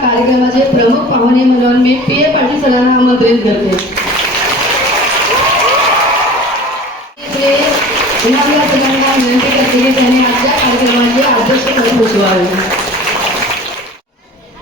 कार्यक्रमाचे प्रमुख पाहुणे म्हणून मी पी ए पाटील सरांना आमंत्रित करते। सरांना विनंती करते की त्यांनी आजच्या कार्यक्रमाचे अध्यक्षपद भूषवावे।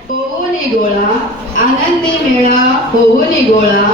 होऊन गोळा आनंदी मेळा होऊन गोळा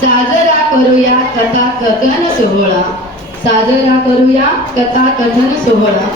साजरा करूया कथा कथन सोहळा, साजरा करूया कथा कथन सोहळा।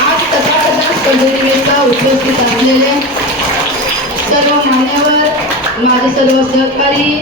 आज कथाकथन स्पर्धेनिमित्त उपस्थित असलेले सर्व मान्यवर, माझे सर्व सहकारी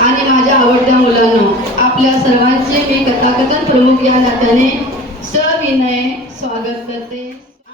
आणि माझ्या आवडत्या मुलांनो, आपल्या सर्वांचे मी कथाकथन प्रमुख या नात्याने सविनय स्वागत करते।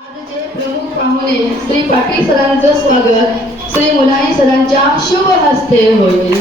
आजचे प्रमुख पाहुणे श्री पाटील सरांचं स्वागत श्री मुलानी सरांच्या शुभ हस्ते होईल।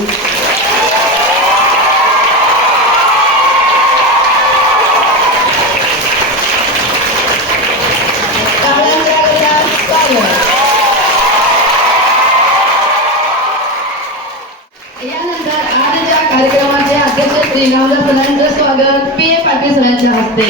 यानंतर आजच्या कार्यक्रमाचे अध्यक्ष श्री रामदास सरांचं स्वागत पी ए पाटील सरांच्या हस्ते।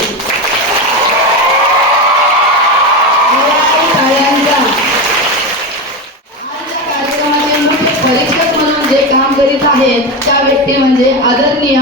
आजच्या कार्यक्रमाचे मुख्य परीक्षक म्हणून जे काम करीत आहेत त्या व्यक्ती म्हणजे आदरणीय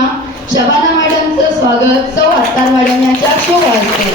शबाना मॅडमचं स्वागत सौ अत्तार मॅडम यांच्या शुभ हस्ते।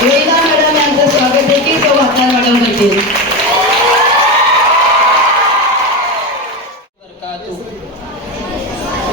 वेदा मॅडम यांचं स्वागत देखील सौ अत्तार मॅडम करतील।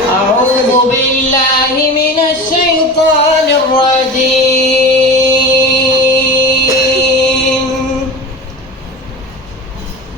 أعوذ بالله من الشيطان الرجيم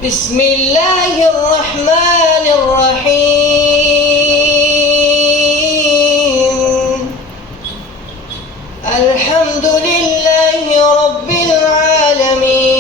بسم الله الرحمن الرحيم الحمد لله رب العالمين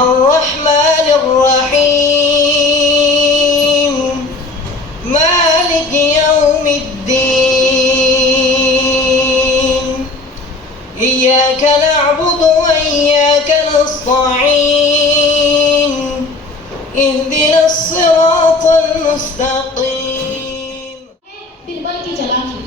الرحمن الرحيم مالك يوم الدين إياك نعبد وإياك نستعين اهدنا الصراط المستقيم। बिरबल की चालाकी।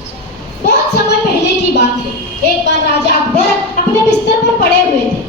बहुत समय पहले की बात है। एक बार राजा अकबर अपने बिस्तर पर पड़े हुए थे।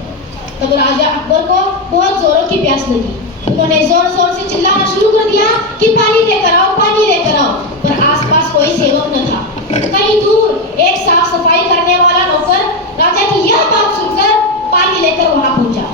तब राजा अकबर को बहुत जोरों की प्यास लगी। उन्होंने जोर जोर से चिल्लाना शुरू कर दिया कि पानी लेकर आओ, पानी लेकर आओ। पर आसपास कोई सेवक न था। कहीं दूर एक साफ सफाई करने वाला नौकर राजा की यह बात सुनकर पानी लेकर वहां पहुंचा।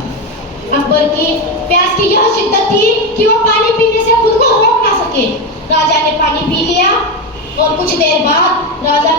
अकबर की प्यास की यह शिद्दत थी कि वो पानी पीने से खुद को रोक ना सके। राजा ने पानी पी लिया और कुछ देर बाद राजा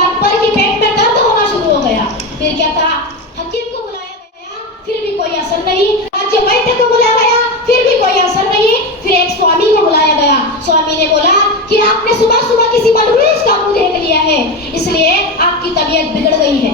अकबर के पेट में दर्द होना शुरू हो गया। फिर क्या था, हकीम को बुलाया गया, फिर भी कोई असर नहीं। राज्य वैद्य को बुलाया गया, फिर भी कोई असर नहीं। फिर एक स्वामी को बुलाया गया। स्वामी ने बोला कि आपने सुबह सुबह किसी मनहूस का मुंह देख लिया है, इसलिए आपकी तबीयत बिगड़ गई है।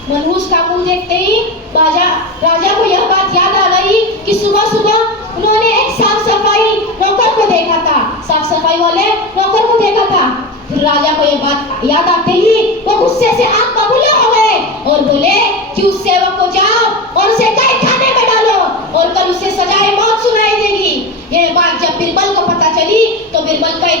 मनहूस का मुंह देखते ही राजा को यह बात याद आ गई कि सुबह सुबह उन्होंने एक साफ सफाई नौकर को देखा था, साफ सफाई वाले नौकर को देखा था। फिर राजा को यह बात याद आते ही वो गुस्से से आग बबूले हो गए और बोले कि उस सेवक को जाओ और उसे कैद खाने में डालो और कल उसे सजाए मौत सुनाई देगी। यह बात जब बिरबल को पता चली तो बिरबल कैद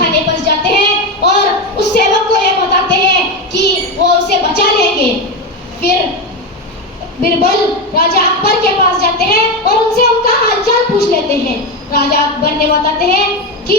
खाने पर जाते हैं और उस सेवक को यह बताते हैं कि वो उसे बचा लेंगे। फिर बिरबल राजा अकबर के पास जाते हैं और उनसे उनका हालचाल पूछ लेते हैं। राजा अकबर ने बताते हैं कि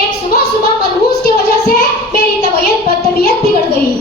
एक सुबह सुबह मनहूस की वजह से मेरी तबीयत बिगड़ गई।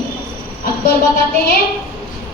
अकबर बताते हैं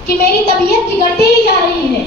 कि मेरी तबीयत बिगड़ती ही जा रही है।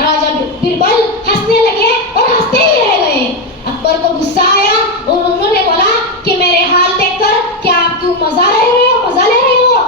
राजा बिरबल हंसने लगे और हंसते ही रह गए। अकबर को गुस्सा आया और उन्होंने बोला कि मेरे हाल देखकर क्या आप क्यों मजा ले रहे हो?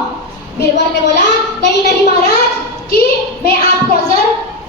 बिरबल ने बोला नहीं नहीं महाराज, कि मैं आपको अगर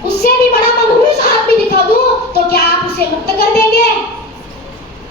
उससे भी बड़ा मनहूस आदमी दिखा दूं तो क्या आप उसे मुक्त कर देंगे?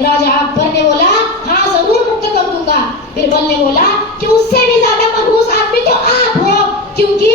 राजा अकबर ने बोला हाँ जरूर मुक्त कर दूंगा। बिरबल ने बोला कि उससे भी ज्यादा मनहूस आदमी तो आप हो, क्योंकि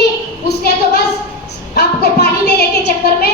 उसने तो बस आपको पानी देने के चक्कर में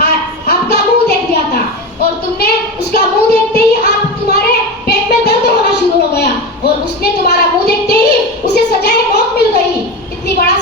आपका मुंह देख लिया था और तुमने उसका मुंह देखते ही तुम्हारे पेट में दर्द होना शुरू हो गया और उसने तुम्हारा मुंह देखते ही उसे सजाए मौत मिल गई। इतनी बड़ा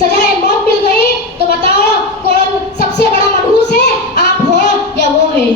सजाए मौत मिल गई तो बताओ कौन सबसे बड़ा मनहूस है, आप हो या वो है?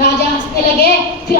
राजा हंसने लगे फिर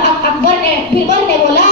बीरबल ने बोला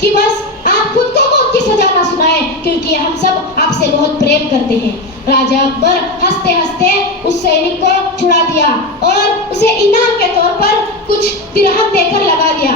कि बस आप खुद को मौत की सजा ना सुनाएं, क्योंकि हम सब आपसे बहुत प्रेम करते हैं। राजा अकबर हंसते हंसते उस सैनिक को छुड़ा दिया और उसे इनाम के तौर पर कुछ दिरहम देकर लगा दिया,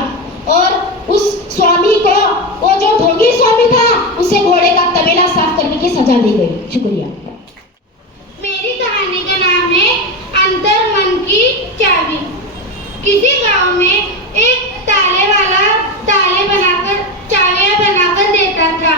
और उस स्वामी को, वो जो ढोंगी स्वामी था, उसे घोड़े का तबेला साफ करने की सजा दी गई। शुक्रिया। मेरी कहानी का नाम है अंतर मन की चाबी। किसी गांव में एक ताले वाला ताले बनाकर चाबियां बनाकर देता था।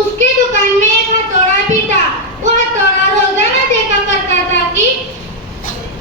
उसके दुकान में एक हथौड़ा भी था। वो हथौड़ा रोजाना देखा करता था कि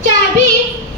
चाबी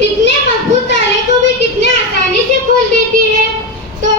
इतने मजबूत ताले को भी कितने आसानी से खोल देती है। तो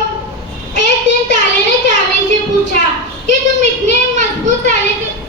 एक दिन ताले ने चाबी से पूछा कि तुम इतने मजबूत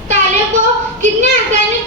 ताले को कितने आसानी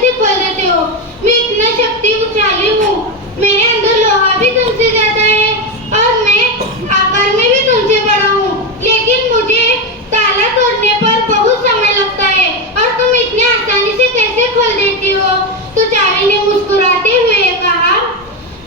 से खोल देते हो। मैं इतना शक्तिशाली हूँ, मेरे अंदर लोहा भी तुमसे ज्यादा है और मैं आकार में भी तुमसे बड़ा हूँ, लेकिन मुझे ताला तोड़ने पर बहुत समय लगता है और तुम इतने आसानी से कैसे खोल देती हो। तो चाबी ने मुस्कुराते हुए कहा,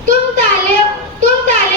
तुम ताले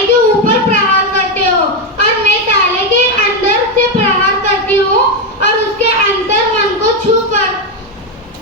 के ऊपर प्रहार करते हो और मैं ताले के अंदर से प्रहार करती हूँ और उसके अंतर मन को छूकर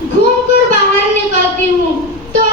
घूमकर बाहर निकलती हूँ। तो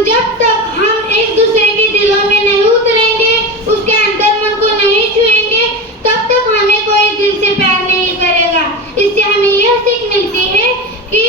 जब तक हम एक दूसरे के दिलों में नहीं उतरेंगे, उसके अंतर मन को नहीं छुएंगे, तब तक हमें कोई दिल से प्यार नहीं करेगा। इससे हमें यह सीख मिलती है कि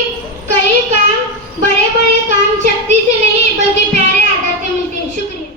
कई काम, बड़े बड़े काम शक्ति से नहीं बल्कि प्यारे आदत से मिलते हैं। शुक्रिया।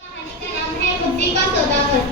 कहानी का नाम है बुद्धि का सौदागर।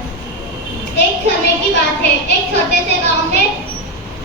एक समय की बात है, एक छोटे से गांव में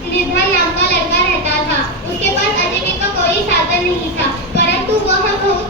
निधन नाम का लड़का रहता था। उसके पास आजीविका का कोई साधन नहीं था, परंतु वह बहुत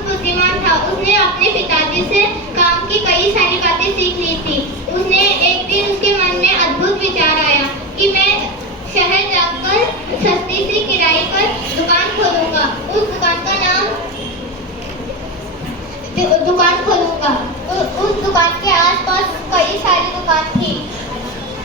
बुद्धिमान था। उसने अपने पिताजी से काम की कई सारी बातें सीख ली थी। उसने एक दिन उसके मन में अद्भुत विचार आया कि मैं शहर जाकर सस्ती सी किराए पर दुकान खोलूंगा। उस दुकान के आसपास कई सारी दुकान थी।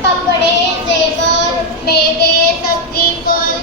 कपड़े, जेवर, मेवे, सब्जी, फल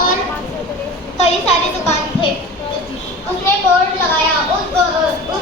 और कई सारी दुकान थे। उसने बोर्ड लगाया। उस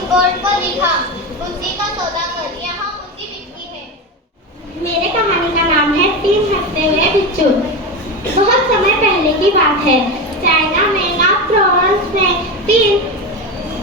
बोर्ड पर लिखा, बुद्धि का सौदागर, यहाँ बुद्धि बिकती है। मेरे कहानी का नाम है 3 हफ्ते हुए बिच्छू। बहुत समय पहले की बात है। चाइना में नॉर्थ प्रोविंस में 3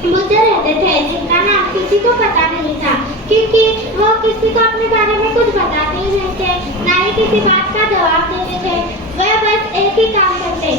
बुद्ध रहते थे, जिनका नाम किसी को पता नहीं था, क्योंकि वो किसी को अपने बारे में कुछ बताते ही नहीं थे, ना ही किसी बात का जवाब देते थे। वह बस एक ही काम करते।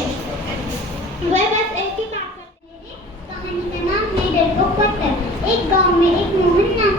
कहानी का नाम है डरपोक पत्थर। एक गांव में एक मोहन नाम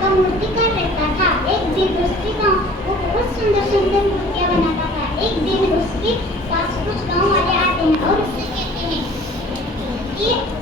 का मूर्तिकार रहता था। एक दिन उसके गांव वो बहुत सुंदर मूर्तियां बनाता था। एक दिन उसके पास कुछ गांव वाले आते हैं और उससे कहते हैं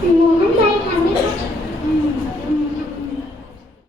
कि मोहन भाई हमें कुछ।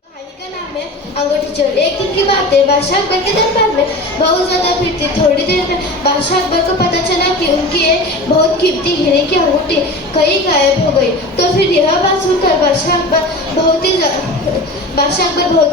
कहानी का नाम है अंगूठी चोर। एक दिन की बात है, बादशाह अकबर के दरबार में बहुत ज्यादा भीड़ थी। थोड़ी देर में बादशाह अकबर को पता चला कि उनकी एक बहुत कीमती हीरे की अंगूठी कहीं गायब हो गई। तो फिर यह बात सुनकर बादशाह अकबर बहुत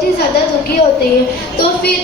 ही ज्यादा दुखी होते हैं। तो फिर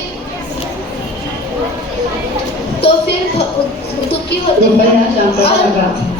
दुखी होते हैं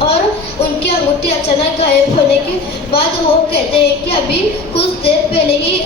और उनकी अंगूठी अचानक गायब होने के बाद वो कहते हैं कि अभी कुछ देर पहले ही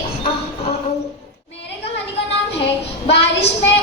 मेरे कहानी का नाम है बारिश में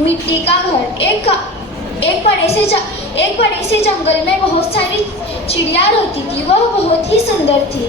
मिट्टी का घर। एक बड़े से जंगल में बहुत सारी चिड़िया रहती थी। वह बहुत ही सुंदर थी।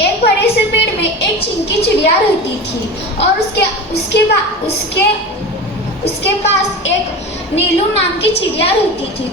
एक बड़े से पेड़ में एक चिंकी चिड़िया रहती थी और उसके पास एक नीलू नाम की चिड़िया रहती थी।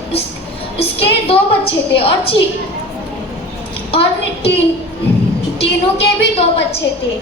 उसके 2 बच्चे थे और तीनों के भी 2 बच्चे थे।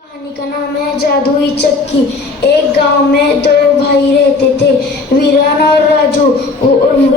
कहानी का नाम है जादुई चक्की। एक गांव में 2 भाई रहते थे, वीरान और राजू।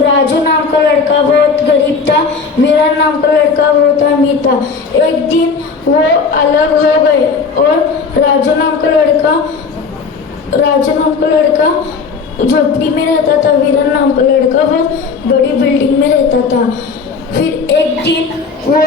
राजू नाम का लड़का बहुत गरीब था, वीरान नाम का लड़का बहुत अमीर था। एक दिन वो अलग हो गए और राजू नाम का लड़का झोपड़ी में रहता था, वीरान नाम का लड़का बहुत बड़ी बिल्डिंग में रहता था। फिर एक दिन वो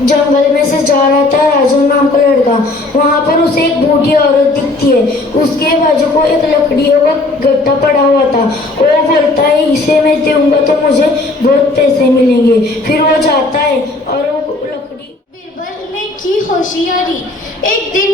जंगल में से जा रहा था राजू नाम का लड़का। वहाँ पर उसे एक बूढ़ी औरत दिखती है। उसके बाजू को एक लकड़ियों का गट्टा पड़ा हुआ था। वो बोलता है इसे मैं दूंगा तो मुझे बहुत पैसे मिलेंगे। फिर वो जाता है और वो लकड़ी। बीरबल ने की होशियारी। एक दिन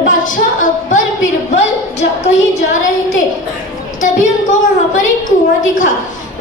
बादशाह अकबर बीरबल कहीं जा रहे थे, तभी उनको वहाँ पर एक कुआं दिखा।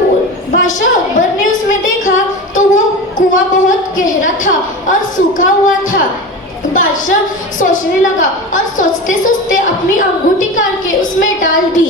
बादशाह अकबर ने उसमें देखा तो वो कुआं बहुत गहरा था और सूखा हुआ था। बादशाह सोचने लगा और सोचते सोचते अपनी अंगूठी काट के उसमें डाल दी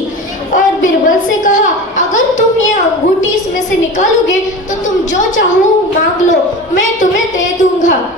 और बीरबल से कहा, अगर तुम ये अंगूठी इसमें से निकालोगे तो तुम जो चाहो मांग लो, मैं तुम्हें दे दूंगा।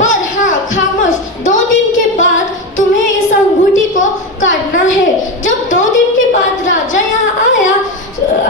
पर हाँ, खामोश, 2 दिन के बाद तुम्हें इस अंगूठी को काटना है। जब 2 दिन के बाद राजा यहाँ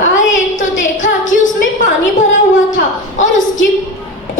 आए तो देखा कि उसमें पानी भरा हुआ था और उसके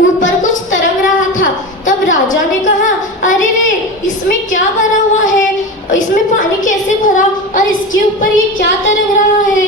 ऊपर कुछ तरंग रहा था। तब राजा ने कहा, अरे रे, इसमें क्या भरा हुआ है? इसमें पानी कैसे भरा और इसके ऊपर ये क्या तरंग रहा है?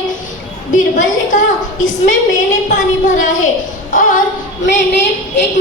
बीरबल ने कहा, इसमें मैंने पानी भरा है और मैंने एक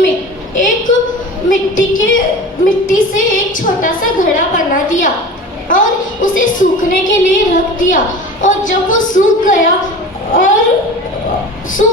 मिट्टी से एक छोटा सा घड़ा बना दिया और उसे सूखने के लिए रख दिया। और जब वो सूख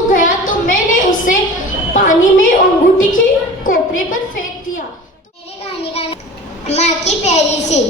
गया तो मैंने उसे पानी में अंगूठी के कोपरे पर फेंक दिया। मेरी कहानी का नाम माँ की प्यारी सी।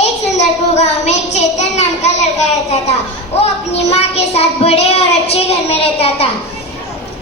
एक सुंदरपुर गांव में एक चेतन नाम का लड़का रहता था। वो अपनी माँ के साथ बड़े और अच्छे घर में रहता था।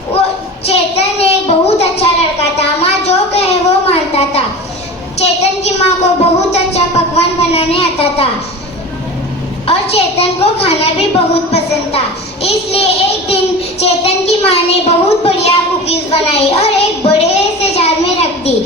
वो चेतन एक बहुत अच्छा लड़का था। माँ जो कहे वो मानता था। चेतन की माँ को बहुत अच्छा पकवान बनाने आता था और चेतन को खाना भी बहुत पसंद था। इसलिए एक दिन चेतन की माँ ने बहुत बढ़िया कुकीज बनाई और एक बड़े से जार में रख दी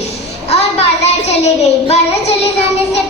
और बाजार चले गई। बाजार चले जाने से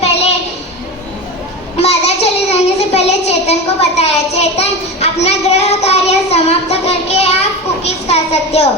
पहले चेतन को बताया, चेतन, अपना गृह कार्य समाप्त करके आप कुकीज खा सकते हो।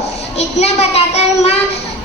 इतना बताकर माँ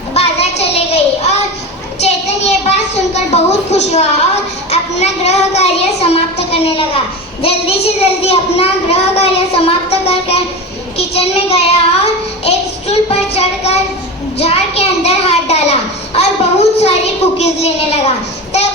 बाजार चले गई और चेतन ये बात सुनकर बहुत खुश हुआ और अपना गृह कार्य समाप्त करने लगा। जल्दी से जल्दी अपना गृह कार्य समाप्त कर किचन में गया और एक स्टूल पर चढ़कर जार के अंदर हाथ डाला और बहुत सारी कुकीज लेने लगा। तब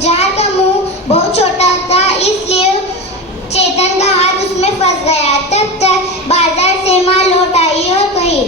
जार का मुंह बहुत छोटा था, इसलिए चेतन का हाथ उसमें फंस गया। तब तक बाजार से माँ लौट आई और कही,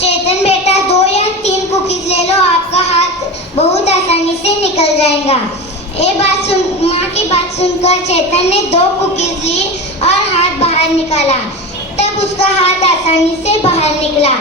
चेतन बेटा, 2 या 3 कुकीज ले लो, आपका हाथ बहुत आसानी से निकल जाएगा। माँ की बात सुनकर चेतन ने 2 कुकीज ली और हाथ बाहर निकाला। तब उसका हाथ आसानी से बाहर निकला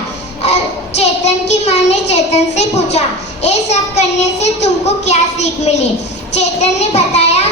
और चेतन की माँ ने चेतन से पूछा, ये सब करने से तुमको क्या सीख मिली? चेतन ने बताया,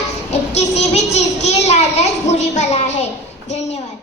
किसी भी चीज की लालच बुरी बला है। धन्यवाद।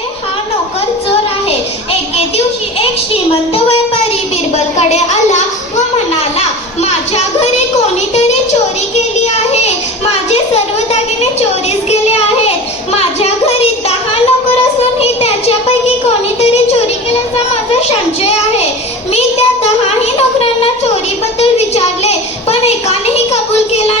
हा नोकर चोर आहे। एके दिवशी एक श्रीमंत व्यापारी बीरबलकडे आला व म्हणाला, माझ्या घरी कोणीतरी चोरी केली आहे। माझे सर्व दागिने चोरीस गेले आहेत। माझ्या घरी 10 नोकर असूनही त्याच्यापैकी कोणीतरी चोरी केल्याचा माझा संशय आहे। मी त्या 10ही नोकरांना चोरीबद्दल विचारले, पण एकानेही कबूल केला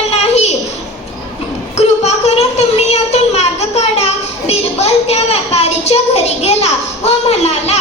नाही। कृपा करून तुम्ही यातून मार्ग काढा। बीरबल त्या व्यापारीच्या घरी गेला व म्हणाला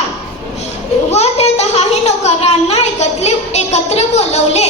व त्या 10ही नोकरांना एकत्र बोलवले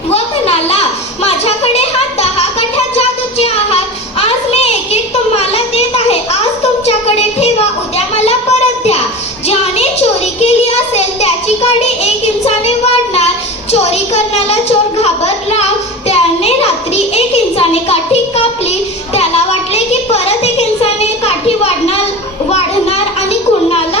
व म्हणाला, माझ्याकडे हा 10 कठ्या जादूचे आहात। आज मी एक तुम्हाला देत आहे। आज तुमच्याकडे ठेवा, उद्या मला परत द्या। ज्याने चोरी केली असेल त्याची काठी 1 इंचाने वाढणार। चोरी करण्याला चोर घाबरला। त्याने रात्री 1 इंचाने काठी कापली। त्याला वाटले की परत 1 इंचाने काठी वाढणार आणि कुणाला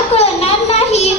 कळणार नाही।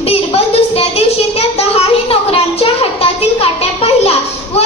बीरबल दुसऱ्या दिवशी त्या 10ही नोकरांच्या हातातील काट्या पाहिला व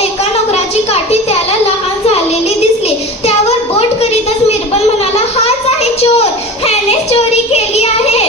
एका नोकराची काठी त्याला लहान झालेली दिसली। त्यावर बोट करीतच बीरबल म्हणाला, हाच आहे चोर, ह्यानेच चोरी केली आहे।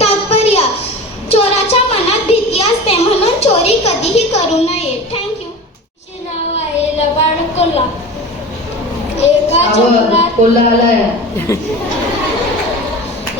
तात्पर्य, चोराच्या मनात भीती असते, म्हणून चोरी कधीही करू नये। थँक्यू। नाव आहे लबाड कोल्हा।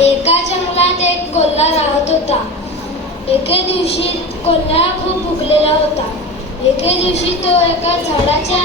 एका जंगलात एक कोल्हा राहत होता। एके दिवशी कोल्हा खूप भुकलेला होता। एके दिवशी तो एका झाडाच्या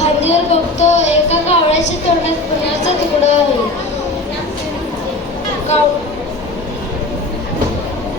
फांदीवर बघतो एका कावळ्याच्या तोंडात पुण्याचा तुकडा आहे.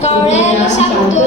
कावळ्याला सांगतो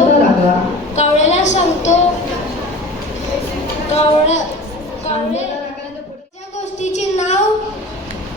त्या गोष्टीचे नाव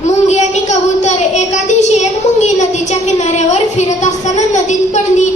मुंगी आणि कबूतर. एका दिवशी एक मुंगी नदीच्या किनाऱ्यावर फिरत असताना नदीत पडली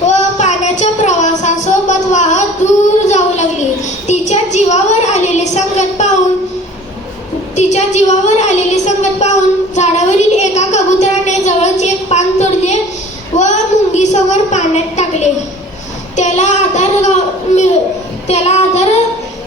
व पाण्याच्या प्रवासासोबत वाहत दूर जाऊ लागली. तिच्या जीवावर आलेले संकट पाहून झाडावरील एका कबुतराने जवळच एक पान तोडले व मुंगीसमोर पाण्यात टाकले. त्याला आधार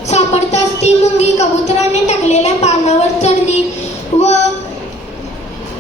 सापडताच ती मुंगी कबुतराने टाकलेल्या पानावर चढली व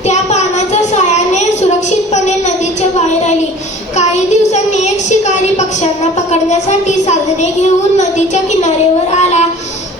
त्या पानाच्या साहाय्याने सुरक्षितपणे नदीच्या बाहेर आली. काही दिवसांनी एक शिकारी पक्ष्यांना पकडण्यासाठी साधने घेऊन नदीच्या किनाऱ्यावर आला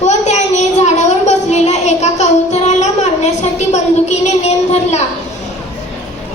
व त्याने झाडावर बसलेल्या एका कबुतराला मारण्यासाठी बंदुकीने नेम धरला.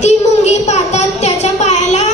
ती मुंगी पाहताच त्याच्या पायाला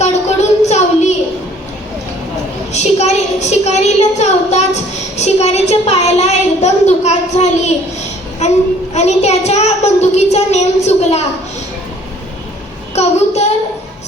कडकडून चावली. शिकारीला चावताच शिकारीच्या पायाला एकदम दुखापत झाली आणि त्याच्या बंदुकीचा नेम चुकला. कबूतर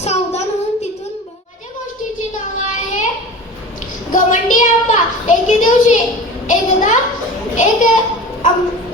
सावधान होऊन तिथून. माझ्या गोष्टीची नाव आहे घमंडी आंबा. एके दिवशी एक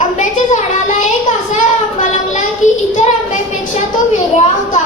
आंब्याच्या झाडाला एक असा आंबा लागला की इतर आंब्यापेक्षा तो वेगळा होता.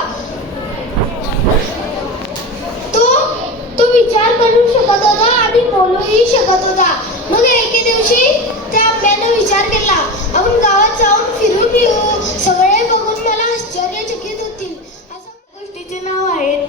तो विचार करू शकत होता आणि बोलूही शकत होता. मग एके दिवशी त्या आंब्याने विचार केला, आपण गावात जाऊन फिरून येऊ, सगळे बघून मला आश्चर्यचकित होतील. अशा गोष्टीचे नाव आहे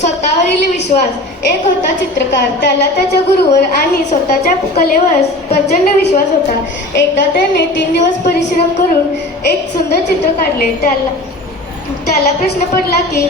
स्वतःवरील विश्वास. एक होता चित्रकार. त्याला त्याच्या गुरूवर आणि स्वतःच्या कलेवर प्रचंड विश्वास होता. एकदा त्याने 3 दिवस परिश्रम करून एक सुंदर चित्र काढले. त्याला प्रश्न पडला की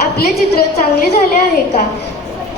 आपले चित्र चांगले झाले आहे का?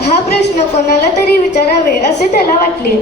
हा प्रश्न कोणाला तरी विचारावे असे त्याला वाटले.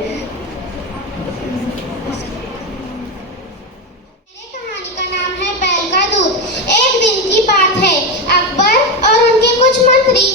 कहानी का नाम है बैल का दूध। एक दिन की बात है, अकबर और उनके कुछ मंत्री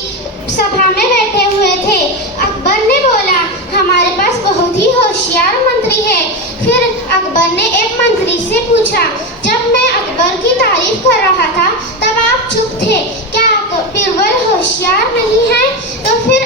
सभा में बैठे हुए थे। अकबर ने बोला, हमारे पास बहुत ही होशियार मंत्री है। फिर अकबर ने एक मंत्री से पूछा, जब मैं अकबर की तारीफ कर रहा था तब आप चुप थे, क्या बीरबल होशियार नहीं है? तो फिर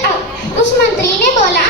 उस मंत्री ने बोला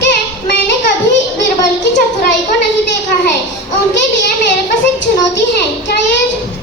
कि मैंने कभी बीरबल की चतुराई को नहीं देखा है, उनके लिए मेरे पास एक चुनौती है,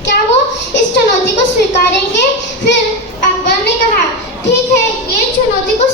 क्या वो इस चुनौती को स्वीकारेंगे? फिर अकबर ने कहा, ठीक है, ये चुनौती को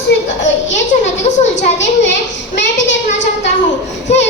सुलझाते हुए मैं भी देखना चाहता हूँ। फिर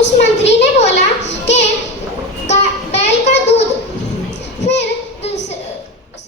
उस मंत्री ने बोला कि बैल का दूध। आज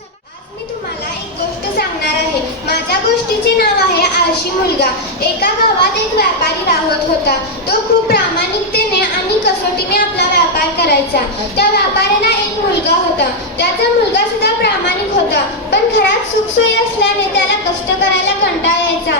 मी तुम्हाला एक गोष्ट सांगणार आहे। माझ्या गोष्टीचे नाव आहे आळशी मुलगा। एका गावात एक व्यापारी राहत होता। तो खूप प्रामाणिकतेने आणि कसोटीने आपला व्यापार करायचा। त्या व्यापाऱ्याला एक मुलगा होता। त्याचा मुलगा सुद्धा प्रामाणिक होता, पण घरात सुखसोयी असल्याने त्याला कष्ट करायला कंटाळा यायचा।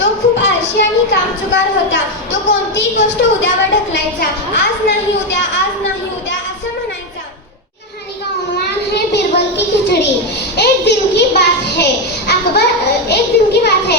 तो खूप आळशी आणि कामचुकार होता। तो कोणतीही गोष्ट उद्यावर ढकलायचा। आज नाही उद्या असं म्हणायचा। कहानी का उन्वान है बीरबल की खिचड़ी। एक दिन की बात है,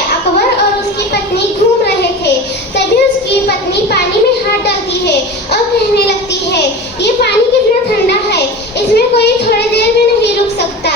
अकबर और उसकी पत्नी घूम रहे थे। तभी उसकी पत्नी पानी में हाथ डालती है और कहने लगती है, ये पानी कितना ठंडा है, इसमें कोई थोड़ी देर भी नहीं रुक सकता।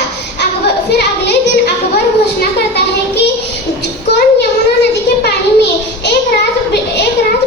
फिर अगले दिन अकबर घोषणा करता है कि कौन यमुना नदी के पानी में एक रात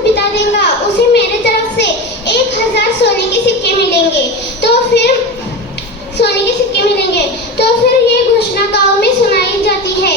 बिता देगा, उसे मेरे तरफ से 1000 सोने के सिक्के मिलेंगे। तो फिर ये घोषणा गांव में सुनाई जाती है।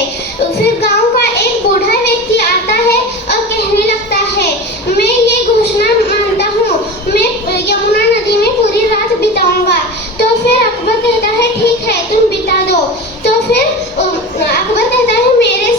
फिर गांव का एक बूढ़ा व्यक्ति आता है और कहने लगता है, मैं ये घोषणा मानता हूँ, मैं यमुना नदी में पूरी रात बिताऊंगा। तो फिर अकबर कहता है, ठीक है, तुम बिता दो। तो फिर अकबर कहता है, मेरे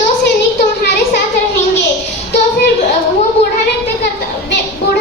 2 सैनिक तुम्हारे साथ रहेंगे। तो फिर वो बूढ़ा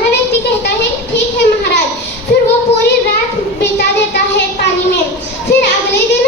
व्यक्ति कहता है, ठीक है महाराज। फिर वो पूरी रात बिता देता है पानी में। फिर अगले दिन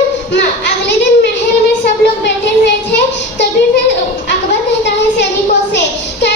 महल में सब लोग बैठे हुए थे। तभी फिर अकबर कहता है सैनिकों से, क्या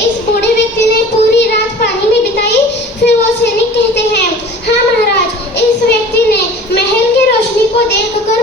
इस बूढ़े व्यक्ति ने पूरी रात पानी में बिताई? फिर वो सैनिक कहते हैं, हाँ महाराज, इस व्यक्ति ने महल की रोशनी को देखकर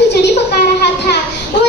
खिचड़ी पका रहा था। वो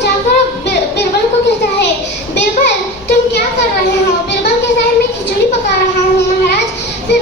जाकर बिरबल को कहता है, बिरबल तुम क्या कर रहे हो? बिरबल कहता है, मैं खिचड़ी पका रहा हूँ महाराज। फिर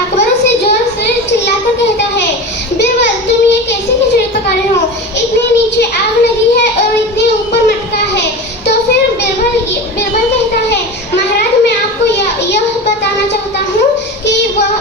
अकबर उसे जोर से चिल्लाकर कहता है, बिरबल तुम ये कैसे खिचड़ी पका रहे हो? इतने नीचे आग लगी है और इतने ऊपर मटका है। तो फिर बिरबल कहता है, महाराज मैं आपको यह बताना चाहता हूँ कि वह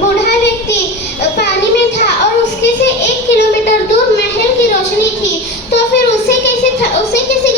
बूढ़ा व्यक्ति पानी में था और उसके से 1 किलोमीटर दूर महल की रोशनी थी। तो फिर उसे कैसे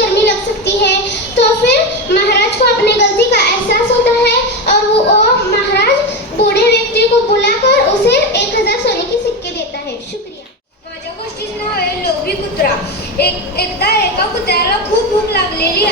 गर्मी लग सकती है? तो फिर महाराज को अपने गलती का एहसास होता है और वो महाराज बूढ़े व्यक्ति को बुलाकर उसे 1000 सोने के सिक्के देता है। शुक्रिया। माझ्या गोष्टीचं नाव आहे लोभी कुत्रा. एकदा एका कुत्र्याला खूप भूक लागलेली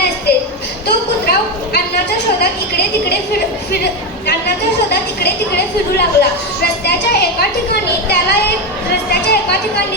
असते. तो कुत्रा अन्नाच्या शोधात इकडे तिकडे फिरू लागला. रस्त्याच्या एका ठिकाणी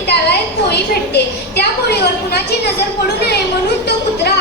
त्याला एक पोळी भेटते. त्या पोळीवर कुणाची नजर पडू नये म्हणून तो कुत्रा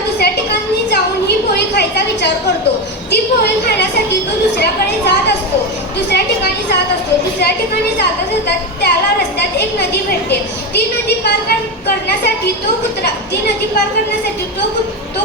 दुसऱ्या ठिकाणी जाऊन ही पोळी खायचा विचार करतो. ती पोळी खाण्यासाठी तो दुसऱ्या ठिकाणी जात असतो. दुसऱ्या ठिकाणी जाता त्याला रस्त्यात एक नदी भेटते. ती नदी पार करण्यासाठी तो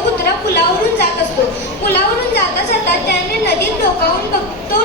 कुत्रा पुलावरून जात असतो. पुलावरून जाता त्याने नदीत डोकावून बघतो.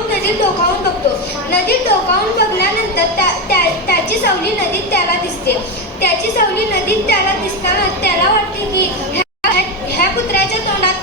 नदीत डोकावून बघल्यानंतर त्याची सावली नदीत त्याला दिसते. दिसताना त्याला वाटते की ह्या कुत्र्याच्या तोंडात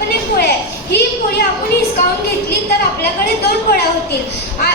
पण एक पोळी आहे. ही पोळी आपण हिसकावून घेतली तर आपल्याकडे 2 पोळ्या होतील.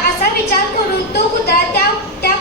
असा विचार करून तो कुत्रा त्या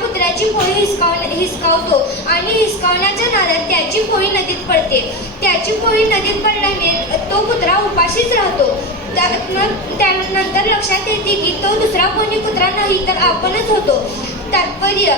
कुत्र्याची पोळी हिसकावतो आणि हिसकावण्याच्या नादात त्याची पोळी नदीत पडते. त्याची पोळी नदीत पडल्याने तो कुत्रा उपाशीच राहतो. त्यानंतर लक्षात येते की तो दुसरा कोणी कुत्रा नाही तर आपणच होतो. तात्पर्य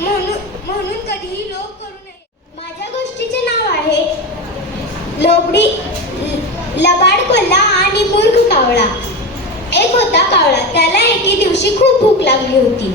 म्हणून कधीही लोभ करू नये. माझ्या गोष्टीचे नाव आहे लबाड कोल्हा आणि मूर्ख कावळा. एक होता कावळा. त्याला एके दिवशी खूप भूक लागली होती.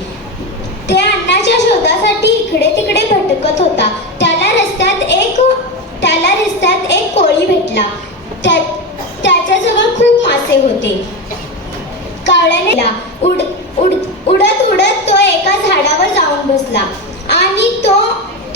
ते अन्नाच्या शोधासाठी इकडे तिकडे भटकत होता. त्याला रस्त्यात एक कोळी भेटला. त्याच्याजवळ खूप मासे होते. कावळ्याने उडत तो एका झाडावर जाऊन बसला आणि तो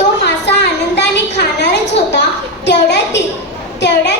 मासा आनंदाने खाणारच होता. तेवढ्यात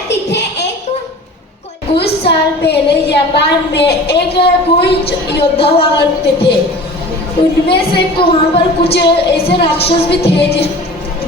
तिथे कुछ साल पहले जापान में एक कोई योद्धा हुआ करते थे. उनमें से वहाँ पर कुछ ऐसे राक्षस भी थे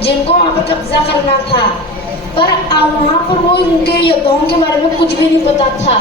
जिनको वहाँ पर कब्जा करना था. पर वहाँ पर वो उनके योद्धाओं के बारे में कुछ भी नहीं पता था.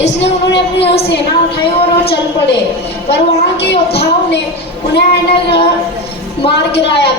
इसलिए उन्होंने अपनी सेना उठाई और वो चल पड़े. पर वहाँ के योद्धाओं ने उन्हें मार गिराया.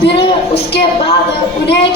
फिर उसके बाद उन्हें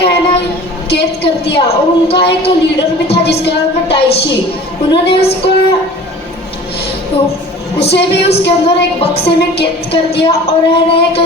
कैद कर दिया. और उनका एक लीडर भी था जिसका नाम था टाइशी. उन्होंने उसे भी उसके अंदर एक बक्से में कैद कर दिया और एक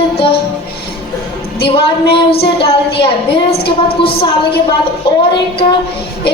दीवार में उसे डाल दिया. फिर उसके बाद कुछ साल के बाद और एक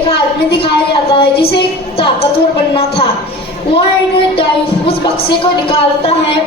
आदमी दिखाया जाता है जिसे एक ताकतवर बनना था. वो उस बक्से को निकालता है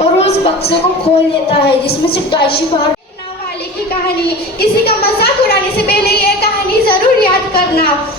और उस बक्से को खोल लेता है जिसमें से टाइशी बाहर वाले की कहानी. किसी का मजाक उड़ाने से पहले ये कहानी जरूर याद करना.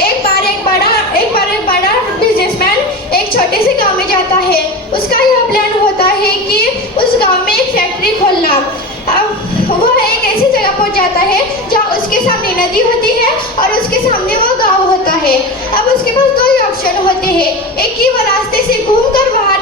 एक बार एक बड़ा बिजनेसमैन एक छोटे से गांव में जाता है. उसका यह प्लान होता है कि उस गांव में एक फैक्ट्री खोलना. वो एक ऐसी जगह पहुंच जाता है जहाँ उसके सामने नदी होती है और उसके सामने वो गांव होता है. अब उसके पास 2 ही ऑप्शन होते हैं. एक कि वो रास्ते से घूमकर वहाँ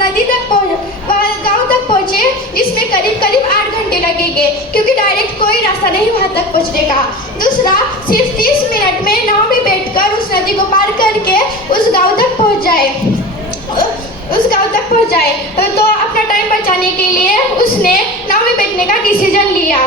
नदी तक गांव तक पहुँचे जिसमें करीब 8 घंटे लगेंगे क्योंकि डायरेक्ट कोई रास्ता नहीं वहाँ तक पहुँचने का. दूसरा, सिर्फ 30 मिनट में नाव में बैठकर उस नदी को पार करके उस गांव तक पहुँच जाए. तो अपना टाइम बचाने के लिए उसने नाव में बैठने का डिसीजन लिया.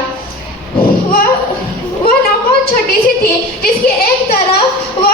वो नाव बहुत छोटी सी थी जिसकी एक तरफ वो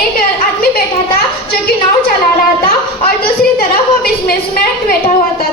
एक आदमी बैठा था जो कि नाव चला रहा था और दूसरी तरफ वो बिजनेसमैन बैठा हुआ था.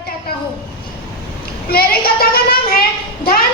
चाहता हूँ. मेरे कथा का नाम है धन,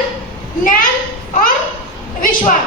ज्ञान और विश्वास.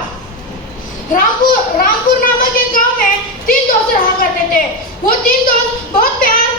रामपुर नामक एक गांव में 3 दोस्त रहा करते थे. वो 3 दोस्त बहुत प्यार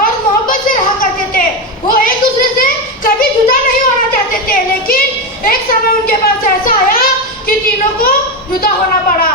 और मोहब्बत से रहा करते थे. वो एक दूसरे से कभी जुदा नहीं होना चाहते थे. लेकिन एक समय उनके पास ऐसा आया कि तीनों को जुदा होना पड़ा.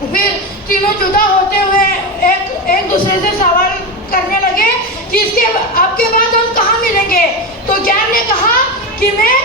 फिर तीनों जुदा होते हुए एक दूसरे से सवाल करने लगे कि इसके आपके बाद हम कहाँ मिलेंगे। तो ज्ञान ने कहा कि मैं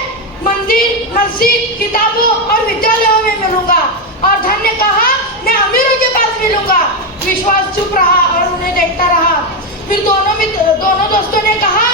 मंदिर, मस्जिद, किताबों और विद्यालयों में मिलूंगा। और धन ने कहा मैं अमीरों के पास मिलूंगा। विश्वास चुप रहा और उन्हें देखता रहा। फिर दोनों दोस्तों ने कहा,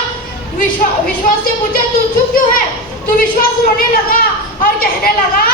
विश्वास से पूछा तू चुप क्यों है। तो विश्वास रोने लगा और कहने लगा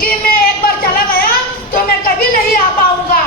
कि मैं एक बार चला गया तो मैं कभी नहीं आ पाऊंगा।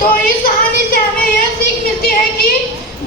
तो इस कहानी से हमें यह सीख मिलती है कि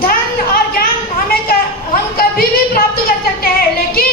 धन और ज्ञान हम कभी भी प्राप्त कर सकते हैं, लेकिन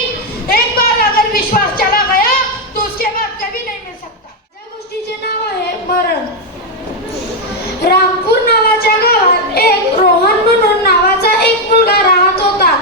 एक बार अगर विश्वास चला गया तो उसके बाद कभी नहीं मिल सकता। त्या गोष्टीचे नाव आहे मरण. रामपूर नावाच्या गावात एक रोहन म्हणून नावाचा एक मुलगा राहत होता.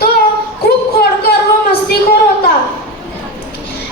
तो खूप खोडकर व मस्तीखोर होता.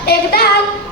एकदा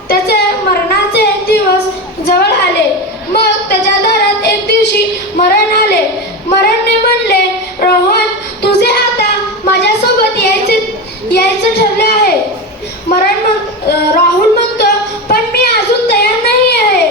त्याचे मरणाचे दिवस जवळ आले. मग त्याच्या दारात एक दिवशी मरण आले. मरणने म्हणले, रोहन तुझे आता माझ्यासोबत यायचं ठरले आहे. राहुल म्हणतो पण मी अजून तयार नाही आहे.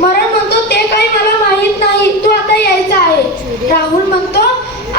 मरण म्हणतो ते काही मला माहित नाही, तू आता यायचं आहे. राहुल म्हणतो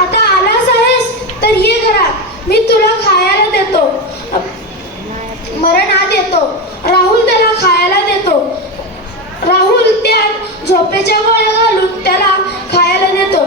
आता आलास आहेस तर ये घरात, मी तुला खायला देतो. मरण आत येतो. राहुल त्याला खायला देतो. राहुल त्यात झोपेच्या गोळ्या घालून त्याला खायला देतो.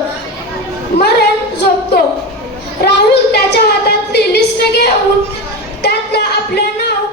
मरण झोपतो. राहुल त्याच्या हातातली लिस्ट घेऊन त्यातलं आपलं नाव.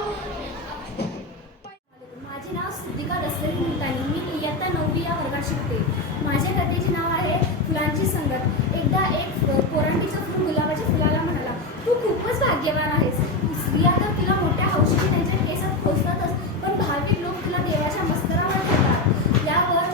माझे नाव सिद्धिका दसरे मुलतानी. मी इयत्ता 9वी या वर्गात शिकते. माझ्या कथेचे नाव आहे फुलांची संगत. एकदा एक कोरांटीचं फूल गुलाबाच्या फुलाला म्हणाला, तू खूपच भाग्यवान आहेस. स्त्रिया तर तिला मोठ्या हौशीने त्यांच्या केसात खोचतातच, पण भाविक लोक तुला देवाच्या मस्तरावर ठेवतात. यावर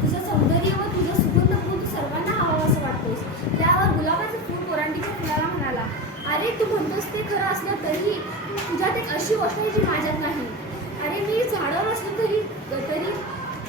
तुझं सौंदर्य व तुझं सुगंध फूल सर्वांना हवं असं वाटतोस. त्यावर गुलाबाचं फूल कोरांटीच्या फुलाला म्हणाला, अरे तू म्हणतोस ते खरं असलं तरी तुझ्यात एक अशी गोष्ट आहे जी माझ्यात नाही. अरे मी झाडावर असलो तरी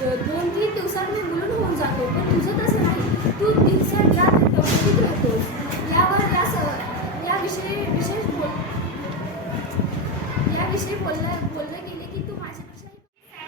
2-3 दिवसात मी मुलून होऊन जातो, पण तुझं तसं नाही. तू दिवसात या तब्येतीत राहतोस. यावर याविषयी बोलले गेले की तू माझ्यापेक्षा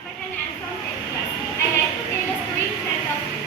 Sabahan and from 10th class. I like to tell a story in front of you.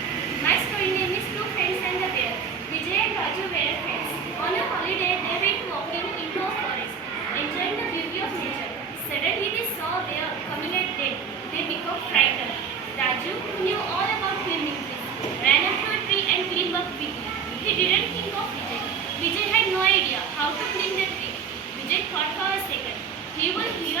My story name is Two Friends and the Bear. Vijay and Raju were friends. On a holiday, they went walking into a forest, enjoying the beauty of nature. Suddenly, they saw a bear coming at them. They became frightened. Raju, who knew all about climbing trees, ran up to a tree and climbed up quickly. He didn't think of Vijay. Vijay had no idea how to climb the tree. Vijay thought for a second. He will hear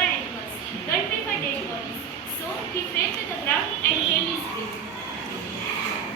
animals. Don't prefer dead bodies. So he fell to the ground and held his breath.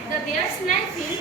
The bear smelled him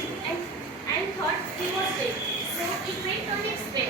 and thought he was dead. So it went on its way.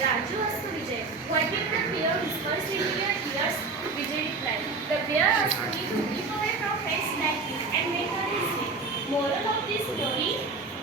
Raju asked Vijay, what did the bear whisper in your ears? Vijay replied, the bear asked me to keep away from friends like you and went on his way. Moral of this story,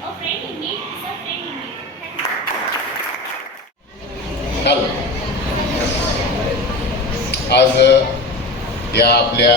a friend in need is a friend in need. चालू आज या आपल्या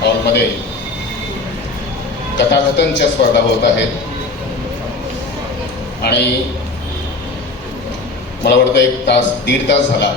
हॉलमध्ये कथाकथनच्या स्पर्धा होत आहेत आणि मला वाटतं 1-1.5 तास झाला.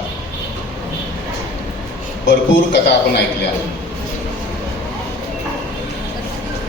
भरपूर कथा आपण ऐकल्या.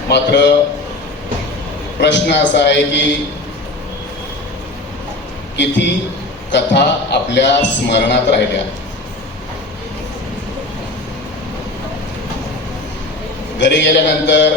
मात्र प्रश्न असा आहे की किती कथा आपल्या स्मरणात राहिल्या. घरी गेल्यानंतर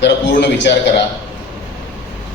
जरा पूर्ण विचार करा.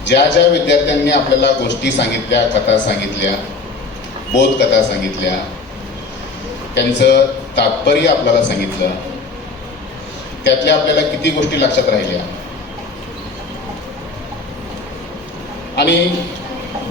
ज्या ज्या विद्यार्थ्यांनी आपल्याला गोष्टी सांगितल्या, कथा सांगितल्या, बोधकथा सांगितल्या, त्यांचं तात्पर्य आपल्याला सांगितलं, त्यातल्या आपल्याला किती गोष्टी लक्षात राहिल्या. आणि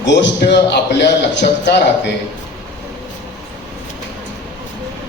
गोष्ट आपल्या लक्षात का राहते?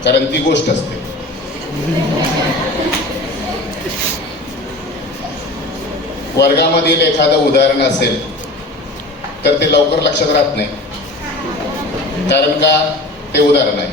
कारण ती गोष्ट असते. वर्गामधील एखादं उदाहरण असेल तर ते लवकर लक्षात राहत नाही. कारण का? ते उदाहरण आहे.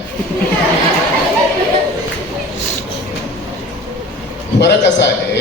फरक असा आहे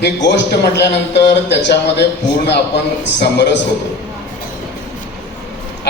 ही गोष्ट म्हटल्यानंतर त्याच्यामध्ये पूर्ण आपण समरस होतो.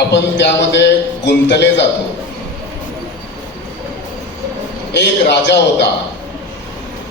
आपण त्यामध्ये गुंतले जातो. एक राजा होता.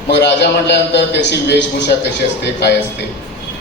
मग राजा म्हटल्यानंतर त्याची वेशभूषा कशी असते, काय असते,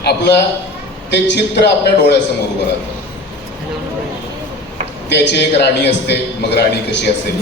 आपलं ते चित्र आपल्या डोळ्यासमोर उभं राहतं. त्याची एक राणी असते, मग राणी कशी असेल,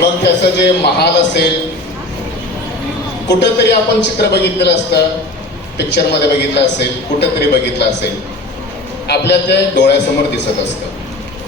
मग त्याचं जे महाल असेल, कुठंतरी आपण चित्र बघितलेलं असतं, पिक्चरमध्ये बघितलं असेल, कुठंतरी बघितलं असेल, आपल्या ते डोळ्यासमोर दिसत असतं.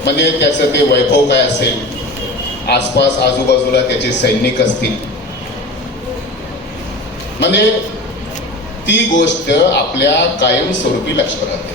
म्हणजे त्याचं ते वैभव काय असेल, आसपास आजूबाजूला त्याचे सैनिक असतील, म्हणजे ती गोष्ट आपल्या कायमस्वरूपी लक्षात राहते.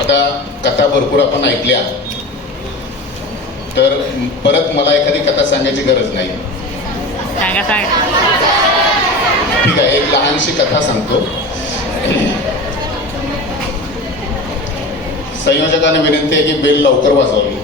आता कथा भरपूर आपण ऐकल्या, तर परत मला एखादी कथा सांगायची गरज नाही. ठीक आहे, एक लहानशी कथा सांगतो. संयोजकाने विनंती आहे की बेल लवकर वाजवावी,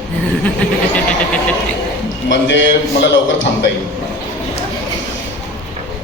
म्हणजे मला लवकर थांबता येईल.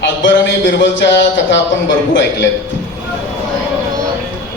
अकबर आणि बिरबलच्या कथा आपण भरपूर ऐकल्यात.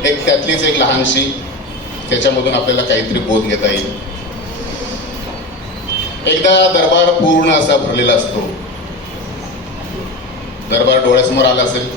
एक त्यातलीच एक लहानशी, त्याच्यामधून आपल्याला काहीतरी बोध घेता येईल. एकदा दरबार पूर्ण असा भरलेला असतो. दरबार डोळ्यासमोर आला असेल.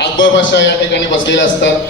अकबर बादशाह या ठिकाणी बसलेले असतात.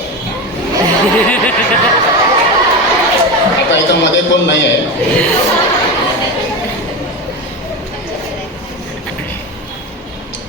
आता इथं मध्ये कोण नाही आहे.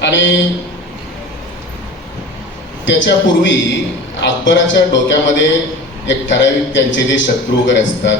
आणि त्याच्या पूर्वी अकबराच्या डोक्यामध्ये एक ठराविक त्यांचे जे शत्रू वगैरे असतात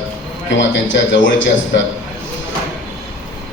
किंवा त्यांच्या जवळचे असतात,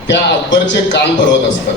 त्या अकबरचे कान भरवत असतात.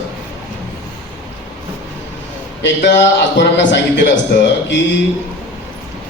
एकदा अकबरांना सांगितलेलं असतं की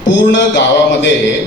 पूर्ण गावामध्ये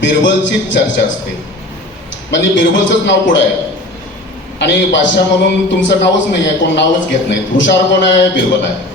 बिरबलचीच चर्चा असते, म्हणजे बिरबलचंच नाव पुढं आहे आणि बादशाह म्हणून तुमचं नावच नाही आहे, कोण नावच घेत नाहीत. हुशार कोण आहे? बिरबल आहे.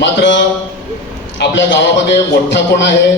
मात्र आपल्या गावामध्ये मोठा कोण आहे?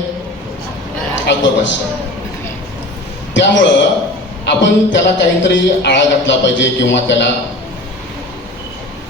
अकबर बादशाह. त्यामुळं आपण त्याला काहीतरी आळा घातला पाहिजे किंवा त्याला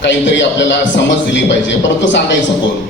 काहीतरी आपल्याला समज दिली पाहिजे, परंतु सांगायचं कोण?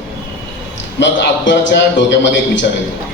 मग अकबरच्या डोक्यामध्ये एक विचार येतो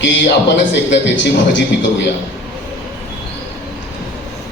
की आपणच एकदा त्याची फजिती करूया.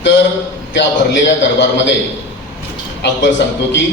तर त्या भरलेल्या दरबारमध्ये अकबर सांगतो की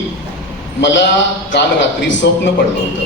मला काल रात्री स्वप्न पडलं होतं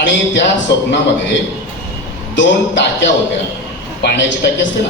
आणि त्या स्वप्नामध्ये 2 टाक्या होत्या. पाण्याची टाकी असते ना,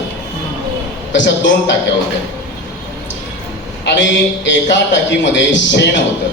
तशा 2 टाक्या होत्या आणि एका टाकीमध्ये शेण होतं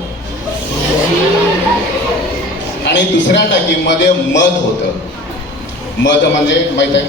आणि दुसऱ्या टाकीमध्ये मध होतं. मध म्हणजे माहित आहे?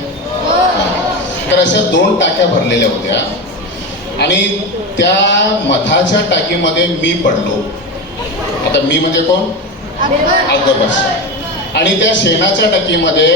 तर अशा 2 टाक्या भरलेल्या होत्या आणि त्या मधाच्या टाकीमध्ये मी पडलो. आता मी म्हणजे कोण? अकबर बादशाह. आणि त्या शेणाच्या टाकीमध्ये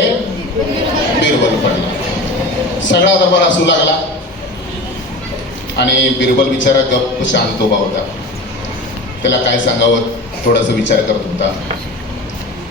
बिरबल पडला. सगळा दरबार हसू लागला आणि बिरबल बिचारा गप्प शांत उभा होता. त्याला काय सांगावं थोडासा विचार करत होता.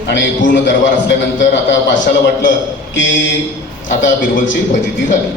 आणि पूर्ण दरबार असल्यानंतर आता बादशाला वाटलं की आता बिरबलची फजिती झाली.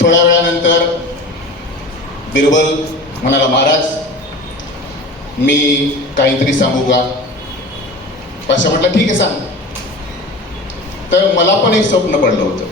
थोड्या वेळानंतर बिरबल म्हणाला, महाराज मी काहीतरी सांगू का? बादशाह म्हटलं ठीक आहे सांग. तर मला पण एक स्वप्न पडलं होतं.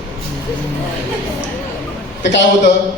ते काय होतं?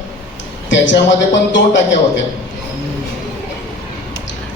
त्याच्यामध्ये पण 2 टाक्या होत्या,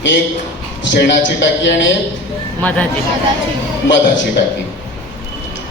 एक शेणाची टाकी आणि एक मधाची टाकी.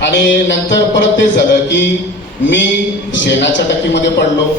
आणि नंतर परत तेच झालं की मी शेणाच्या टाकीमध्ये पडलो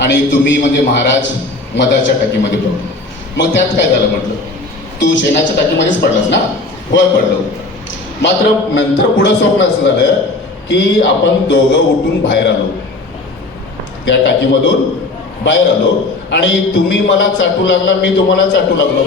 आणि तुम्ही म्हणजे महाराज मधाच्या टाकीमध्ये पडलो. मग त्यात काय झालं म्हटलं? तू शेणाच्या टाकीमध्येच पडलास ना? होय पडलो. मात्र नंतर पुढं स्वप्न असं झालं की आपण दोघं उठून बाहेर आलो, त्या टाकीमधून बाहेर आलो आणि तुम्ही मला चाटू लागला, मी तुम्हाला चाटू लागलो.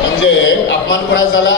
म्हणजे अपमान कोणाचा झाला?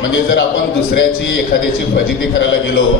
म्हणजे जर आपण दुसऱ्याची एखाद्याची फजिती करायला गेलो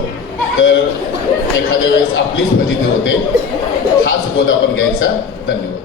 तर एखाद्या वेळेस आपलीच फजिती होते. हाच बोध आपण घ्यायचा. धन्यवाद.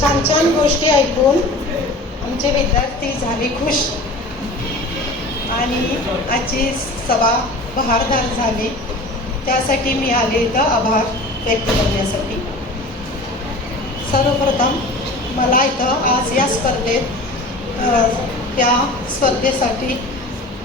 छान छान गोष्टी ऐकून आमचे विद्यार्थी झाले खुश आणि आजची सभा बहारदार झाली. त्यासाठी मी आले इथं आभार व्यक्त करण्यासाठी. सर्वप्रथम मला इथं आज या स्पर्धेसाठी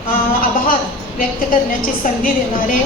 आभार व्यक्त करण्याची संधी देणारे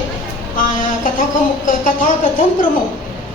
कथाकथन प्रमुख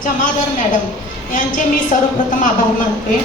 जमादार मॅडम यांचे मी सर्वप्रथम आभार मानते.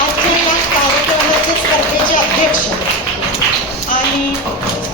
आजच्या या कार्यक्रमाचे स्पर्धेचे अध्यक्ष आणि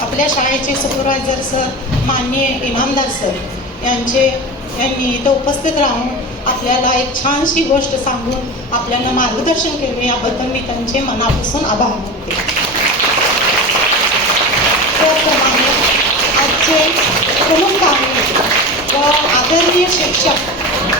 आपल्या शाळेचे सुपरवायझर सर, माननीय इनामदार सर यांनी इथं उपस्थित राहून आपल्याला एक छानशी गोष्ट सांगून आपल्याला मार्गदर्शन केले याबद्दल मी त्यांचे मनापासून आभार मानते. त्याप्रमाणे आजचे प्रमुख पाहुणे व आदरणीय शिक्षक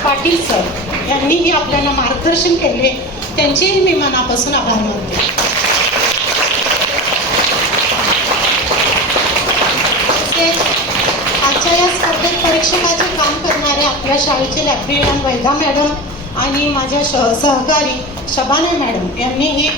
पाटील सर यांनीही आपल्याला मार्गदर्शन केले, त्यांचेही मी मनापासून आभार मानते. आजच्या या स्पर्धेत परीक्षकाचे काम करणारे आपल्या शाळेचे लायब्रेरियन वैधा मॅडम आणि माझ्या सहकारी शबाना मॅडम यांनीही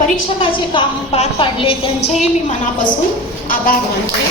परीक्षकाचे काम पार पाडले, त्यांचेही मी मनापासून आभार मानते.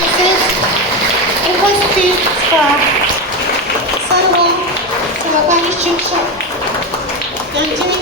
तसेच उपस्थित सर्व सहकारी शिक्षक यांचे